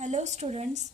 Hello students,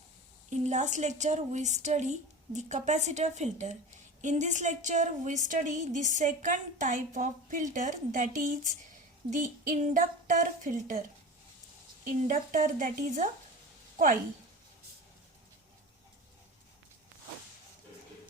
in last lecture we study the capacitor filter. In this lecture we study the second type of filter, that is the inductor filter. Inductor, that is a coil.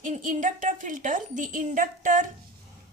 In inductor filter, the inductor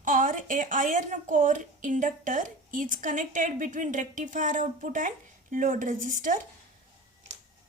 or a iron core inductor is connected between rectifier output and load resistor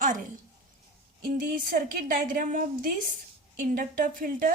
RL. In the circuit diagram of this inductor filter,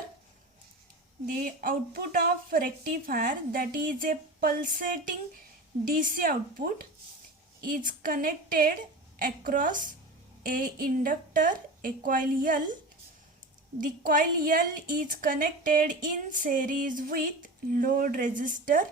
the output of rectifier, that is a pulsating DC output, is connected across a inductor, a coil L. The coil L is connected in series with load resistor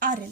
RL.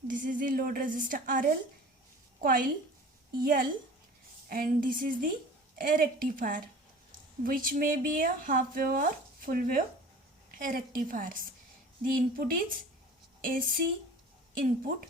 This is the load resistor RL, coil L, and this is the rectifier, which may be a half wave or full wave rectifiers. The input is AC input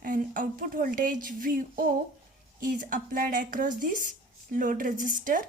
and output voltage VO is applied across this load resistor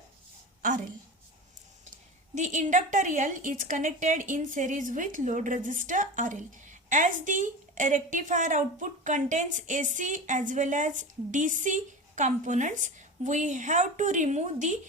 RL. The inductor L is connected in series with load resistor RL. As the rectifier output contains AC as well as DC components, we have to remove the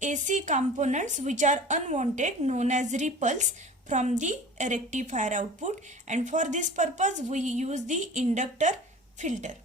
AC components which are unwanted, known as ripples, from the rectifier output, and for this purpose we use the inductor filter.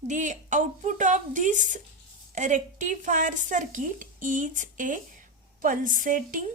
The output of this rectifier circuit is a pulsating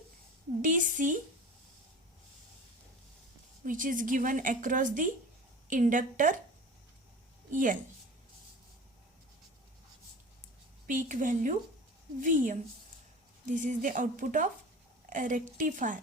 DC which is given across the inductor L. Peak value Vm. This is the output of a rectifier.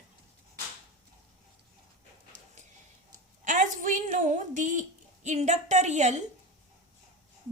As we know, the inductor L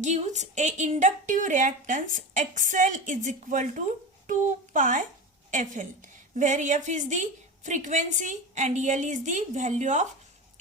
gives a inductive reactance XL is equal to 2 pi FL, where F is the frequency and L is the value of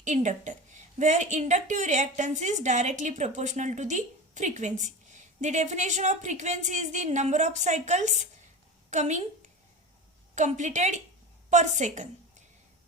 inductor, where inductive reactance is directly proportional to the frequency. The definition of frequency is the number of cycles completed per second.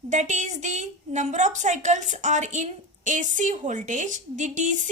That is, the number of cycles are in AC voltage. The DC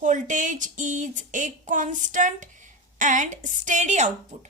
voltage is a constant and steady output.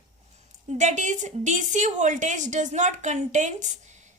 That is, DC voltage does not contain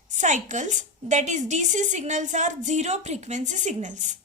cycles, that is, DC signals are zero frequency signals.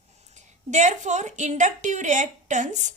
Therefore, inductive reactance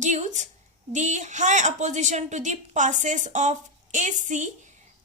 gives the high opposition to the passes of AC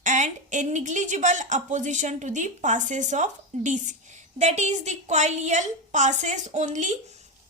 and a negligible opposition to the passes of DC. That is, the coil L passes only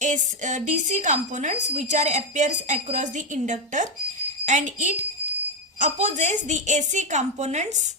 DC components which are appears across the inductor, and it opposes the AC components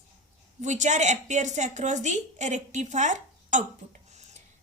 which are appears across the rectifier output.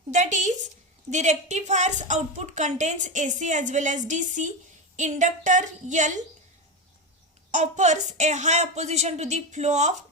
That is, the rectifier's output contains AC as well as DC. Inductor L offers a high opposition to the flow of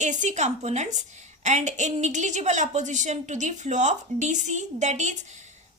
AC components and a negligible opposition to the flow of DC. That is,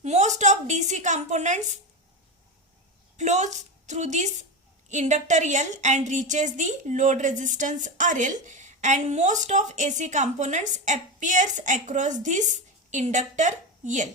most of DC components flows through this inductor L and reaches the load resistance RL, and most of AC components appears across this inductor L.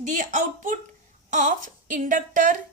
The output of inductor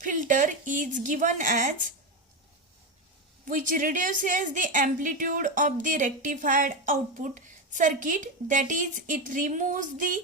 filter is given as, which reduces the amplitude of the rectified output circuit, that is, it removes the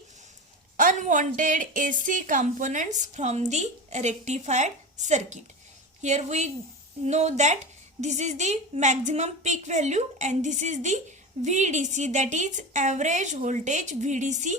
unwanted AC components from the rectified circuit. Here we know that this is the maximum peak value and this is the VDC, that is average voltage VDC,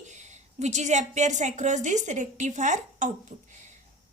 which is appears across this rectifier output.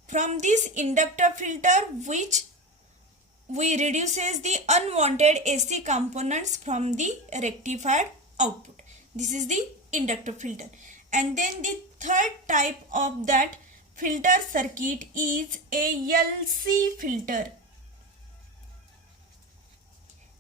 From this inductor filter, which we reduces the unwanted AC components from the rectified output. This is the inductor filter. And then the third type of that filter circuit is a LC filter.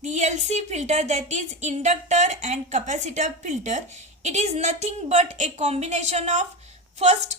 The LC filter, that is inductor and capacitor filter, it is nothing but a combination of first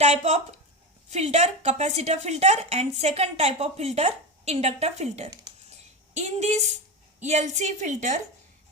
type of filter, capacitor filter, and second type of filter, inductor filter. In this LC filter,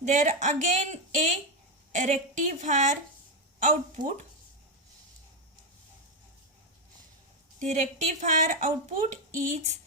there again a rectifier output. The rectifier output is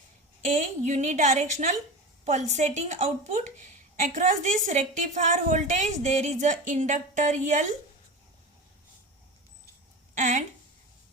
a unidirectional pulsating output. Across this rectifier voltage there is a inductor L and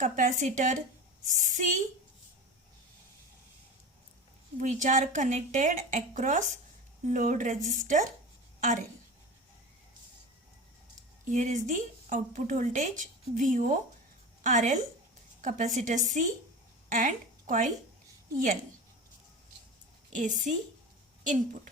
capacitor C which are connected across load resistor RL. Here is the output voltage VO, RL, capacitor C and coil L. AC input.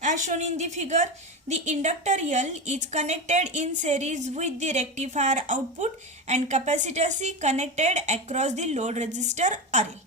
As shown in the figure, the inductor L is connected in series with the rectifier output and capacitor C connected across the load resistor RL.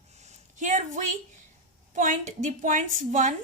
Here we point the points 1,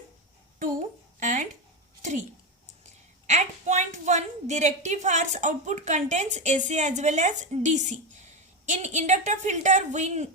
2 and 3. At point 1, the rectifier's output contains AC as well as DC. In inductor filter, we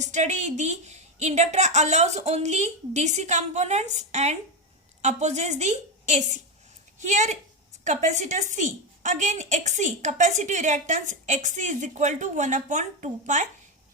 study the inductor allows only DC components and opposes the AC. Here capacitor C, again XC, capacitive reactance XC is equal to 1 upon 2 pi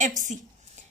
FC.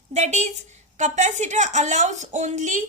That is, capacitor allows only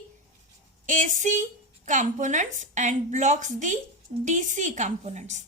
AC components and blocks the DC components.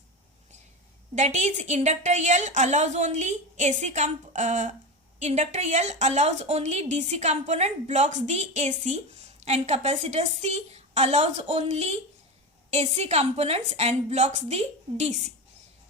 That is, inductor L allows only inductor L allows only DC component, blocks the AC, and capacitor C allows only AC components and blocks the DC.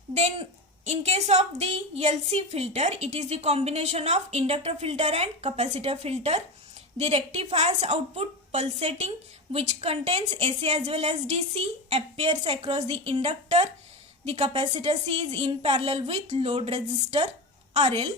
Then in case of the LC filter, it is the combination of inductor filter and capacitor filter. The rectifier's output pulsating, which contains AC as well as DC, appears across the inductor. The capacitor C is in parallel with load resistor RL.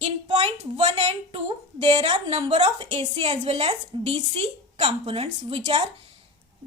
In point 1 and 2, there are number of AC as well as DC components which are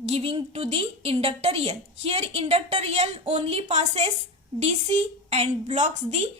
giving to the inductor L. Here inductor L only passes DC and blocks the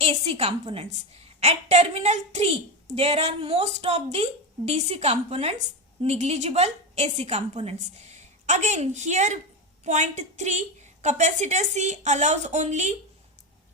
AC components. At terminal 3, there are most of the DC components, negligible AC components. Again here point 3, capacitor C allows only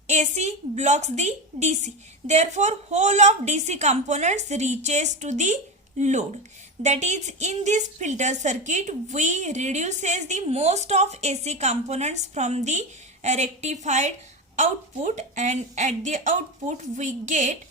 AC, blocks the DC. Therefore, whole of DC components reaches to the load. That is, in this filter circuit, we reduces the most of AC components from the rectified output, and at the output we get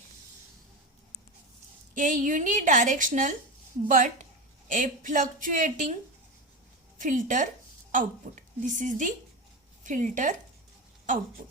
a unidirectional but a fluctuating filter output. This is the filter output.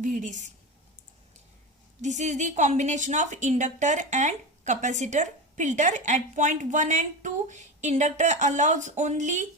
VDC. This is the combination of inductor and capacitor filter. At point 1 and 2, inductor allows only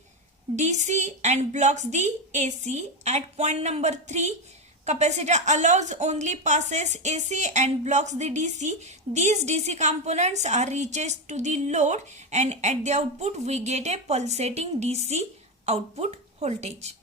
DC and blocks the AC. At point number 3, capacitor allows only passes AC and blocks the DC. These DC components are reaches to the load, and at the output we get a pulsating DC output voltage.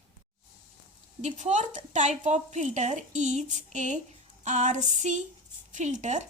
The fourth type of filter is a RC filter.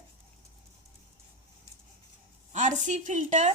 RC filter,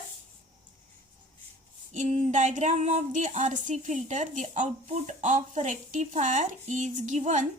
in diagram of the RC filter, the output of rectifier is given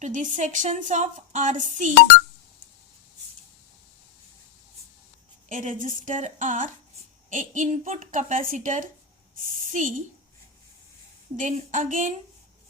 to the sections of RC, a resistor R, a input capacitor C, then again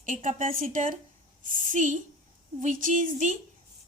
a capacitor C, which is the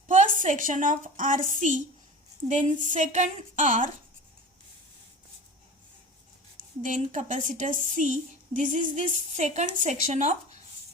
first section of RC, then second R, then capacitor C. This is the second section of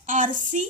RC.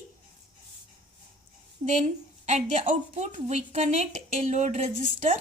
Then at the output we connect a load resistor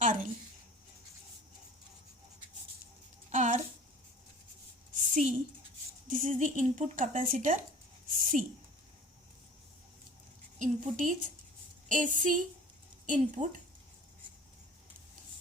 RL. R, C. This is the input capacitor C. Input is AC input.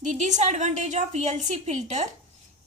The disadvantage of LC filter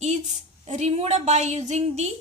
is removed by using the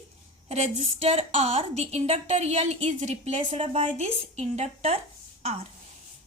resistor R, the inductor L is replaced by this inductor R.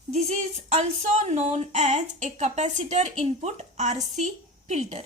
This is also known as a capacitor input RC filter.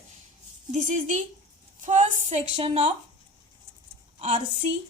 This is the first section of RC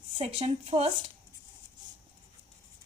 section first.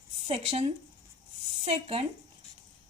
Section second,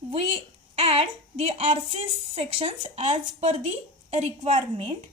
we add the RC sections as per the requirement.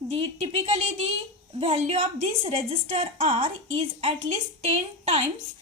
Typically the value of this resistor R is at least 10 times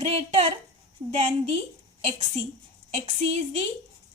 greater than the XC. XC is the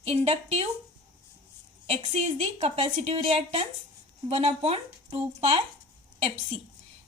inductive, XC is the capacitive reactance 1 upon 2 pi FC.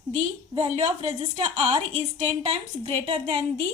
The value of resistor R is 10 times greater than the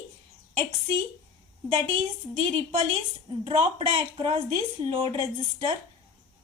XC, that is the ripple is dropped across this load resistor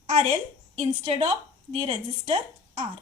RL instead of the resistor R.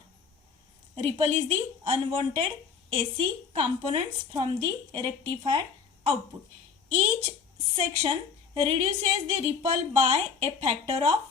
Ripple is the unwanted AC components from the rectified output. Each section reduces the ripple by a factor of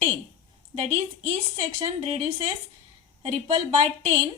10. That is, each section reduces ripple by 10.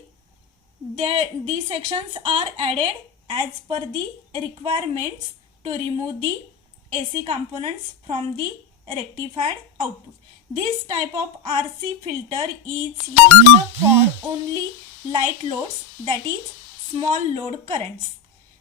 These sections are added as per the requirements to remove the AC components from the rectified output. This type of RC filter is used for only light loads, that is small load currents.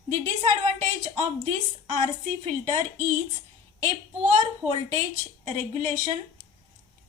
The disadvantage of this RC filter is a poor voltage regulation,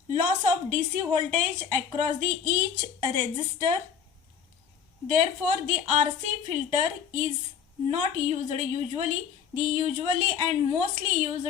loss of DC voltage across the each resistor. Therefore, the RC filter is not used usually. The usually and mostly used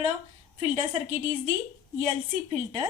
filter circuit is the LC filter.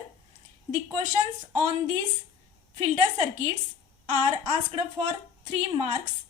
The questions on these filter circuits are asked for 3 marks.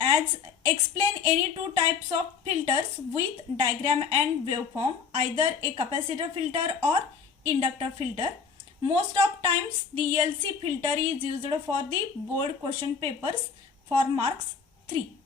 As explain any two types of filters with diagram and waveform, either a capacitor filter or inductor filter. Most of times the LC filter is used for the board question papers for marks 3.